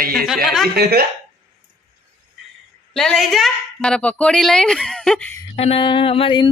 બનાવીએ છીએ આજે લઈ જા મારા પકોડી લઈને અને અમારી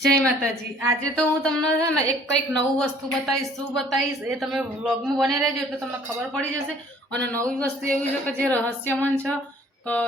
જય માતાજી। આજે તો હું તમને છે ને એક કંઈક નવું વસ્તુ બતાવીશ। શું બતાવીશ એ તમે વ્લોગમાં બની રહેજો એટલે તમને ખબર પડી જશે। અને નવી વસ્તુ એવી છે કે જે રહસ્યમય છે,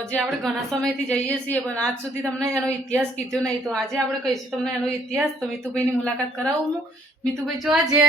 જે આપણે ઘણા સમયથી જઈએ છીએ પણ આજ સુધી તમને એનો ઇતિહાસ કીધો નહીં। તો આજે આપણે કહીશું તમને એનો ઇતિહાસ। તો મિતુભાઈની મુલાકાત કરાવું હું। મિતુભાઈ જો આજે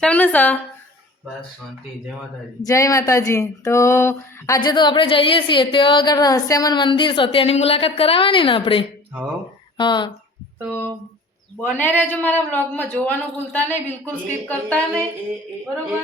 કેમનું છે? બસ શાંતિ। જય માતાજી। જય માતાજી। તો આજે તો આપણે જઈએ છીએ ત્યાં આગળ રહસ્યમય મંદિર છે, તેની મુલાકાત કરાવવાની ને આપણે। હા તો બને રહેજો મારા બ્લોગમાં, જોવાનું ભૂલતા નહીં, બિલકુલ સ્કીપ કરતા નહીં, બરોબર?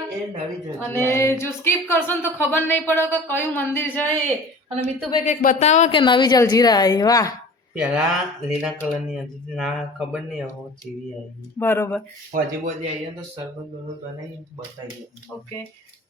અને જો સ્કીપ કરશો ને તો ખબર નહીં પડે કે કયું મંદિર છે એ। અને મિતુભાઈ કંઈક બતાવો કે નવી જલજીરા આવી। વાહ, પેલા લીલા કલરની હતી, ના ખબર નહીં હવે ચીવી આવી, બરોબર। હજી બધી આવી તો સરબત બરબત બનાવી બતાવીએ। ઓકે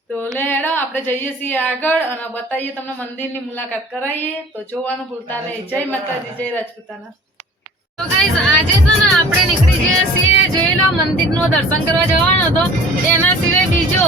તો લે હેડો આપણે જઈએ છીએ આગળ અને બતાવીએ તમને મંદિરની મુલાકાત કરાવીએ। તો જોવાનું ભૂલતા નહીં। જય માતાજી, જય રાજપૂતાના। તો ગાઈસ આજે છે ને આપણે નીકળી ગયા છીએ, જોઈ લો મંદિરનું દર્શન કરવા જવાનો હતો। એના સિવાય બીજો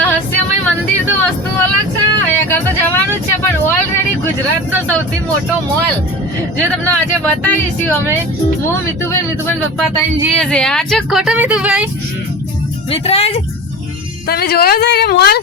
રહસ્યમય મંદિર તો વસ્તુ અલગ છે, આગળ તો જવાનું જ છે પણ ઓલરેડી ગુજરાતનો સૌથી મોટો મોલ જે તમને આજે બતાવીશું અમે। હું મિતુભાઈ પપ્પા ત્રણ જઈએ છે। આ ચો ખોટો મિતુભાઈ? મિત્રાજ તમે જોયો છે એ મોલ?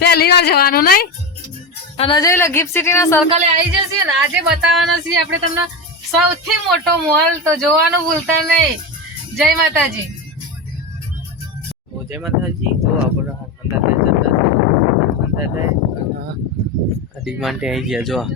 પહેલી વાર જવાનું નહીં? અને જોઈ લો ગિફ્ટ સિટીના સર્કલે આવી જશે ને આજે બતાવવાના છીએ આપણે તમને સૌથી મોટો મોલ। તો જોવાનું ભૂલતા નહીં। જય માતાજી। જય માતાજી। તો આપણે ડિમાન્ડ આવી ગયા।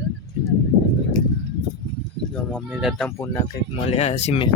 જો મમ્મી રતનપુરના કંઈક મળ્યા હશે, મેં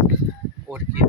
ઓળખી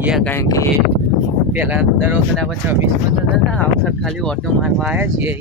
જઈએ કારણ કે પેલા દર વખત આપણે 26માં જતા હતા, આ વખત ખાલી ઓટો મારવા આવ્યા છીએ।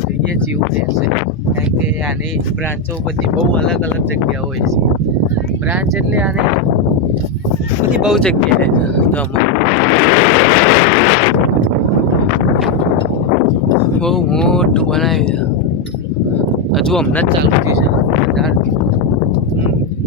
જોઈએ જેવું રહેશે કારણ કે આની બ્રાન્ચો બધી બહુ અલગ અલગ જગ્યા હોય છે। બ્રાન્ચ એટલે આને બધી બહુ જગ્યાએ બહુ મોટું બનાવ્યું છે। હજુ હમણાં જ ચાલુ થયું છે,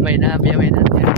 મહિના 2 મહિના થયા।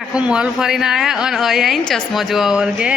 આખું મોલ ફરીને આવ્યા અને અહીંયા ચશ્મો જોવા વર્ગે।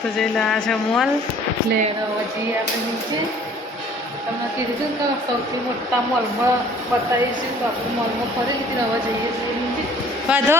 તો જોઈ લો આ છે મોલ। એટલે હજી આપણે નીચે તમને કીધું કે સૌથી મોટા મોલમાં બતાવીશું તો આપણે મોલમાં ફરી લીધી। હવે જઈએ છીએ નીચે। બાંધો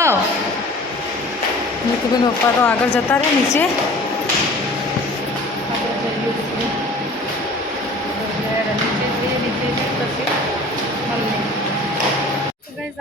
મિતુભાઈ પપ્પા તો આગળ જતા રહે નીચે।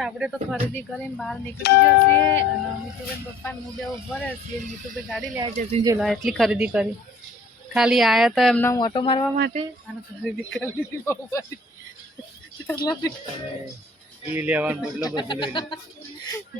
આપણે તો ખરીદી કરીને બહાર નીકળી જશે અને મિતુભાઈ પપ્પા હું બે ઉભા રહેશે। મિતુભાઈ ગાડી લઈ જશે। જો એટલી ખરીદી કરી, ખાલી આવ્યા તો એમના ઓટો મારવા માટે અને ખરીદી કરી લીધી બહુ બધી।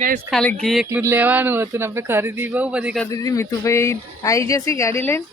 ગાઈસ ખાલી ઘી એકલું જ લેવાનું હતું ને આપણે ખરીદી બહુ બધી કરી દીધી। મિતુભાઈ આવી જશે ગાડી લઈને,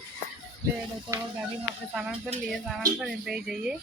એટલે તો ગાડીમાં આપણે સામાન કરી લઈએ। સામાન કરીને પછી જઈએ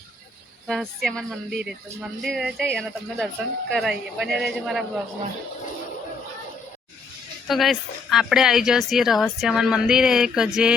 રહસ્યમય મંદિરે। તો મંદિરે જઈ અને તમને દર્શન કરાવીએ। બને રહેજો મારા બ્લોગમાં। તો ગાઈસ આપણે આવી જઈએ રહસ્યમય મંદિરે કે જે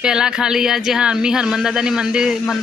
પહેલાં ખાલી આ જે હનુમાન દાદાની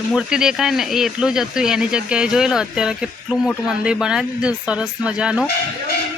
મૂર્તિ દેખાય ને એ એટલું જ હતું। એની જગ્યાએ જોઈ લો અત્યારે કેટલું મોટું મંદિર બનાવી દીધું, સરસ મજાનું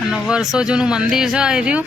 અને વર્ષો જૂનું મંદિર છે એ રહ્યું।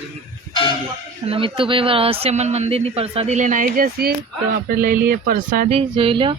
અને મિતુભાઈ રહસ્યમય મંદિરની પ્રસાદી લઈને આવી જશે, તો આપણે લઈ લઈએ પ્રસાદી। જોઈ લો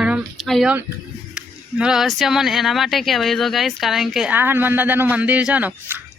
અને અહીંયા રહસ્યમય એના માટે કહેવાય તો ગાઈસ કારણ કે આ હનુમાન દાદાનું મંદિર છે ને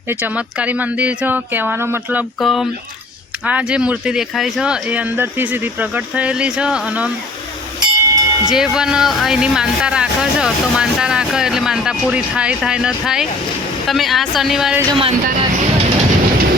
એ ચમત્કારી મંદિર છે। કહેવાનો મતલબ કે આ જે મૂર્તિ દેખાય છે એ અંદરથી સીધી પ્રગટ થયેલી છે અને જે પણ એની માનતા રાખે છે તો માનતા રાખે એટલે માનતા પૂરી થાય ન થાય। તમે આ શનિવારે જો માનતા રાખી હોય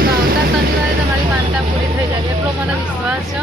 તો આવતા શનિવારે તમારી માનતા પૂરી થઈ જાય, એટલો મને વિશ્વાસ છે।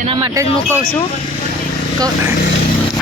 એના માટે જ હું કહું છું કે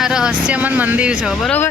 આ રહસ્યમય મંદિર છે, બરાબર?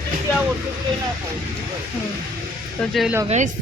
તો જોઈ લો ગાઈસ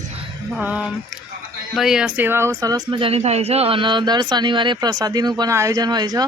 ભાઈ આ સેવાઓ સરસ મજાની થાય છે અને દર શનિવારે પ્રસાદીનું પણ આયોજન હોય છે.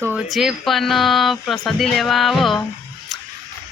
તો જે પણ પ્રસાદી લેવા આવો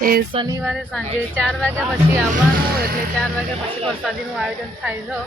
એ શનિવારે સાંજે 4 વાગ્યા પછી આવવાનું, એટલે 4 વાગ્યા પછી પ્રસાદીનું આયોજન થાય છે.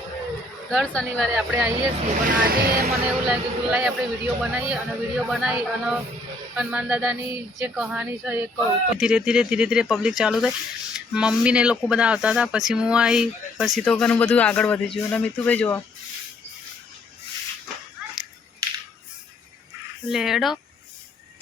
દર શનિવારે આપણે આવીએ છીએ, પણ આજે મને એવું લાગ્યું કે લાઈ આપણે વિડીયો બનાવીએ અને વિડીયો બનાવી અને હનુમાન દાદાની જે કહાની છે એ કહું. ધીરે ધીરે પબ્લિક ચાલુ થઈ, મમ્મીને એ લોકો બધા આવતા હતા, પછી હું આવી, પછી તો ઘણું બધું આગળ વધી ગયું. અને મિતુભાઈ જુઓ લેડો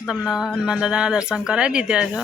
તમને હનુમાન દાદાના દર્શન કરાવી દીધા છે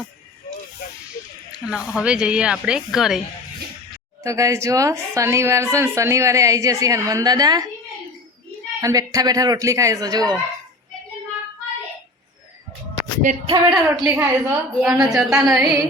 અને હવે જઈએ આપણે ઘરે. તો ગાઈસ જો શનિવાર છે ને, શનિવારે આવી જશે હનુમાન દાદા અને બેઠા બેઠા રોટલી ખાય છે. જુઓ બેઠા બેઠા રોટલી ખાય છે અને જતા નહીં.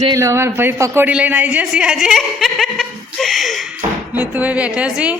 જોઈ લો અમારા ભાઈ પકોડી લઈને આવી જશે આજે. મિતુભાઈ બેઠા છીએ,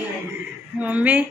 મમ્મી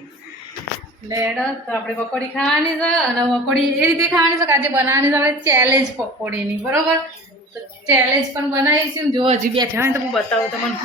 લેડો. તો આપણે પકોડી ખાવાની છે અને પકોડી એ રીતે ખાવાની છે કે આજે બનાવવાની છે આપણે ચેલેન્જ પકોડીની, બરોબર? તો ચેલેન્જ પણ બનાવીશું. જો હજી બેઠા હોય તો હું બતાવું તમને.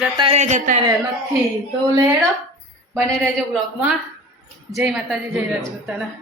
જતા રહે નથી તો લેડો, બને રહેજો બ્લોગમાં. જય માતાજી, જય રાજપૂતાના.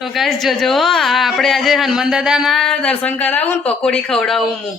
તો ગાઈસ જોજો આપણે આજે હનુમાન દાદાના દર્શન કરાવું ને પકોડી ખવડાવું. હું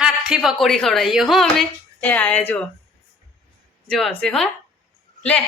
હાથથી પકોડી ખવડાવીએ હો અમે. એ આયા જો હશે હો. લે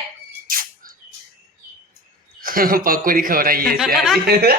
પકોડી ખવડાવીએ છીએ આજે.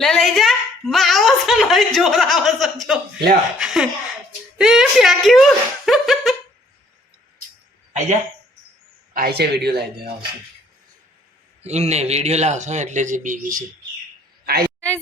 લે લઈ જા. આવો છો નહીં, જોર આવો છો. જો લે એ ફેંક્યું. આઈ છે વિડીયો લાવી દે આવશે. એમને વિડીયો લાવશો એટલે જે બીવી છે.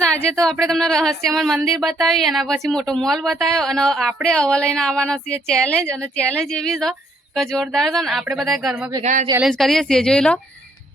આજે તો આપણે તમને રહસ્યમય મંદિર બતાવી, એના પછી મોટો મોલ બતાવ્યો અને આપણે હવા લઈને આવવાના છીએ ચેલેન્જ. અને ચેલેન્જ એવી છે કે જોરદાર છે ને. આપણે બધા ઘરમાં ભેગા ચેલેન્જ કરીએ છીએ. જોઈ લો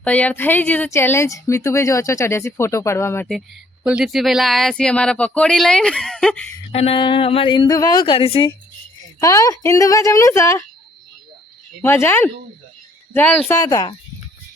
તૈયાર થઈ જશે ચેલેન્જ. મિતુભાઈ જો ચડ્યા છે ફોટો પાડવા માટે. કુલદીપસિંહ પહેલા આવ્યા છીએ અમારા પકોડી લઈને અને અમારે ઇન્દુબા શું કરીશી? હા ઇન્દુબા જમનું છે મજા ને જલસા હતા.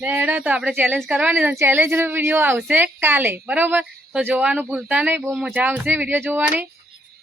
લેડો તો આપણે ચેલેન્જ કરવાની છે. ચેલેન્જનો વિડીયો આવશે કાલે, બરાબર? તો જોવાનું ભૂલતા નહીં, બહુ મજા આવશે વિડીયો જોવાની.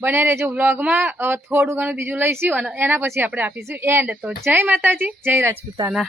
બને રહેજો વ્લોગમાં. થોડું ઘણું બીજું લઈશું અને એના પછી આપણે આપીશું એન્ડ. તો જય માતાજી, જય રાજપૂતાના.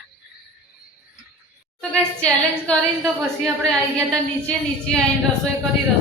તો ગાઈસ ચેલેન્જ કરીને તો પછી આપણે આવી ગયા હતા નીચે આવીને રસોઈ કરીને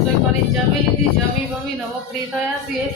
જમી લીધી. જમી નવો ફ્રી થયા છીએ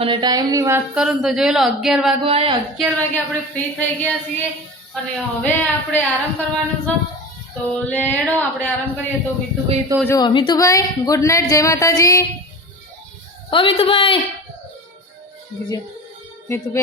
અને ટાઈમની વાત કરું તો જોઈ લો 11 વાગવા આવ્યા. 11 વાગે આપણે ફ્રી થઈ ગયા છીએ અને હવે આપણે આરામ કરવાનું છે. તો લેડો આપણે આરામ કરીએ. તો મિતુભાઈ તો જો મિતુભાઈ ગુડ નાઇટ, જય માતાજી. ઓ મિતુભાઈ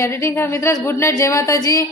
એડિટિંગ કર. મિત્રાજ ગુડ નાઇટ, જય માતાજી.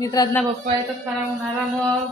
મિત્રાજના પપ્પાએ તો ખરા ઉનાળામાં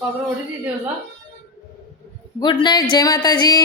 કપડો ઓઢી દીધો હતો. ગુડ નાઇટ, જય માતાજી.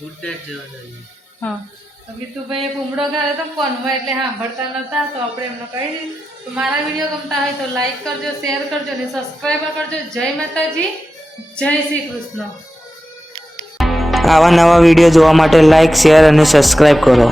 ગુડ નાઇટ જય માતાજી. હા તો મિતુભાઈ ભૂમડો ગાળ્યો તો ફોનમાં એટલે સાંભળતા નહોતા, તો આપણે એમને કહી દઈએ. તો મારા વિડીયો ગમતા હોય તો લાઈક કરજો, શેર કરજો અને સબસ્ક્રાઈબ કરજો. જય માતાજી, જય શ્રી કૃષ્ણ. આવા નવા વિડીયો જોવા માટે લાઈક, શેર અને સબસ્ક્રાઈબ કરો.